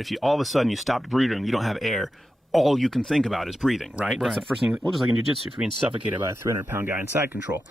if you all of a sudden you stopped breathing, you don't have air, all you can think about is breathing, right? That's the first thing. Well, just like in jiu-jitsu, if you're being suffocated by a 300-pound guy in side control.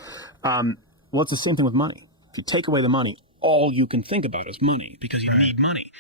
Well, it's the same thing with money. If you take away the money, all you can think about is money because you need money.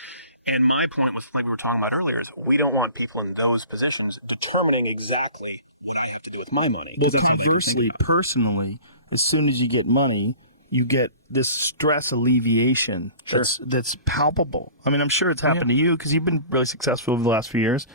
And my point was, like we were talking about earlier, is we don't want people in those positions determining exactly what I have to do with my money. Well, conversely, personally, as soon as you get money, you get this stress alleviation that's palpable. I mean, I'm sure it's happened to you because you've been really successful over the last few years.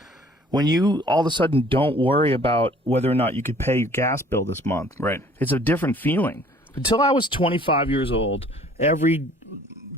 When you all of a sudden don't worry about whether or not you could pay your gas bill this month, it's a different feeling. Until I was 25 years old, every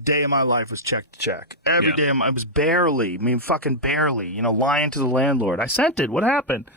day of my life was check to check. Every day I was barely, fucking barely, lying to the landlord. I sent it. What happened?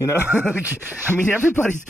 I mean, everybody's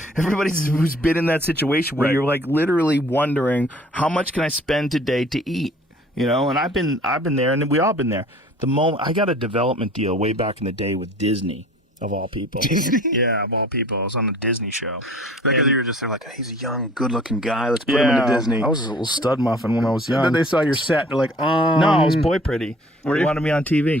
who's been in that situation where you're like literally wondering how much can I spend today to eat, and I've been there, and we all been there. The moment I got a development deal way back in the day with Disney, of all people. Disney? Yeah, of all people. I was on a Disney show. Because you were just there like, he's a young, good-looking guy. Let's put him into Disney. I was a little stud muffin when I was young. And then they saw your set. They're like, No, I was boy pretty. Were you? They wanted me on TV.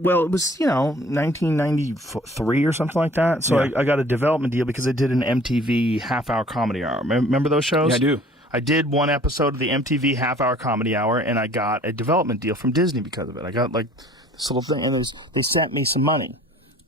Well, it was, 1993 or something like that. So I got a development deal because I did an MTV half-hour comedy hour. Remember those shows? Yeah, I do. I did one episode of the MTV half-hour comedy hour, and I got a development deal from Disney because of it. I got, like, this little thing, and they sent me some money.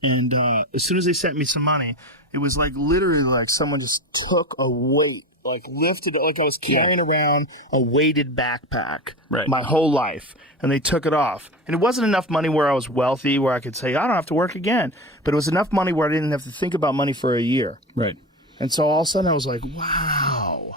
And as soon as they sent me some money, it was like literally like someone just took a weight, like lifted, like I was carrying around a weighted backpack my whole life, and they took it off. And it wasn't enough money where I was wealthy, where I could say, I don't have to work again. But it was enough money where I didn't have to think about money for a year. Right. And so all of a sudden I was like, wow.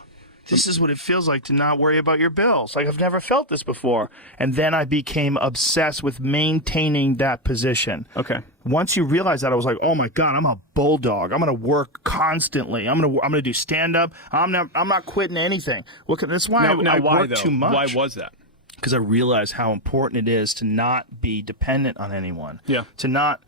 This is what it feels like to not worry about your bills. Like, I've never felt this before. And then I became obsessed with maintaining that position. Okay. Once you realize that, I was like, oh my God, I'm a bulldog. I'm going to work constantly. I'm going to do stand-up. I'm not quitting anything. That's why I work too much. Why was that? Because I realized how important it is to not be dependent on anyone. Yeah. To not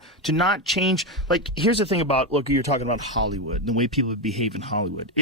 change. Like, here's the thing about, look, you're talking about Hollywood, the way people behave in Hollywood.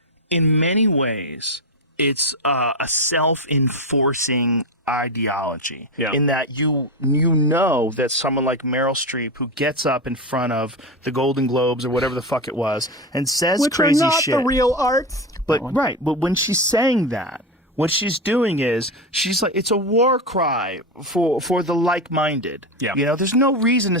In many ways, it's a self-enforcing ideology. Yeah. In that you know that someone like Meryl Streep, who gets up in front of the Golden Globes or whatever the fuck it was and says crazy shit. Which are not the real arts. But when she's saying that, what she's doing is she's like, it's a war cry for the like-minded. Yeah. There's no reason to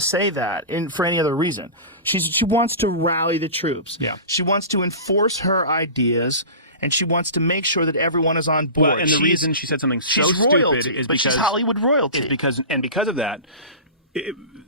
say that for any other reason. She wants to rally the troops. Yeah. She wants to enforce her ideas, and she wants to make sure that everyone is on board. Well, and the reason she said something so stupid is because she's Hollywood royalty. Because of that,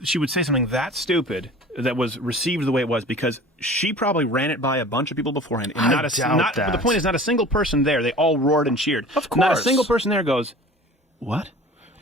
she would say something that stupid that was received the way it was because she probably ran it by a bunch of people beforehand. And I doubt that. But the point is, not a single person there. They all roared and cheered. Of course. Not a single person there goes, what?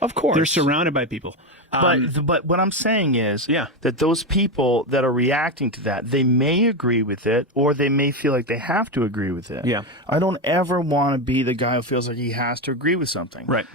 Of course. They're surrounded by people. But what I'm saying is that those people that are reacting to that, they may agree with it, or they may feel like they have to agree with it. Yeah. I don't ever want to be the guy who feels like he has to agree with something. Right.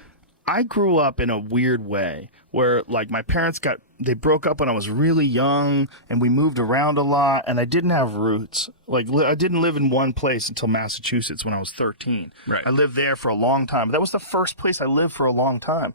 I grew up in a weird way where, like, my parents they broke up when I was really young, and we moved around a lot, and I didn't have roots. Like, I didn't live in one place until Massachusetts when I was 13. Right. I lived there for a long time. But that was the first place I lived for a long time.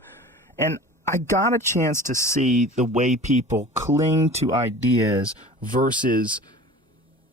And I got a chance to see the way people cling to ideas versus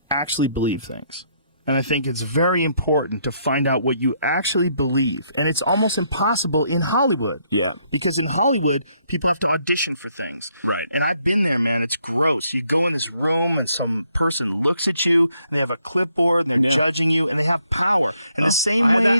actually believe things. And I think it's very important to find out what you actually believe. And it's almost impossible in Hollywood. Yeah. Because in Hollywood, people have to audition for things. Right. And I've been there, man. It's gross. You go in this room and some person looks at you, they have a clipboard, and they're judging you, and they have power. And the same way that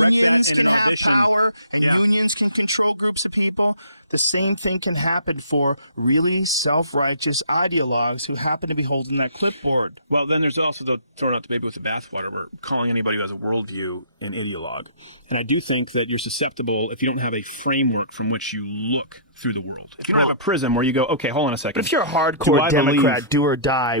unions can have power and unions can control groups of people, the same thing can happen for really self-righteous ideologues who happen to be holding that clipboard. Well, then there's also the throwing out the baby with the bathwater. We're calling anybody who has a worldview an ideologue. And I do think that you're susceptible if you don't have a framework from which you look through the world. If you don't have a prism where you go, okay, hold on a second. But if you're a hardcore Democrat, do or die,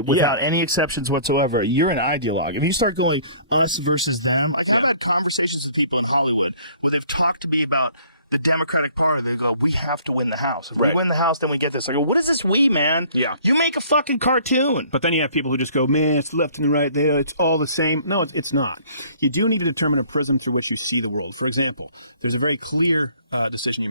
without any exceptions whatsoever, you're an ideologue. If you start going us versus them, I've had conversations with people in Hollywood where they've talked to me about the Democratic Party, they go, we have to win the House. If Right. we win the House, then we get this. I go, what is this we, man? Yeah. You make a fucking cartoon. But then you have people who just go, man, it's left and the right there. It's all the same. No, it's not. You do need to determine a prism through which you see the world. For example, there's a very clear decision you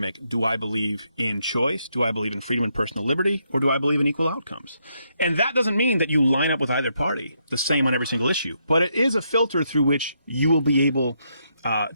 make. Do I believe in choice? Do I believe in freedom and personal liberty? Or do I believe in equal outcomes? And that doesn't mean that you line up with either party the same on every single issue. But it is a filter through which you will be able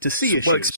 to see issues.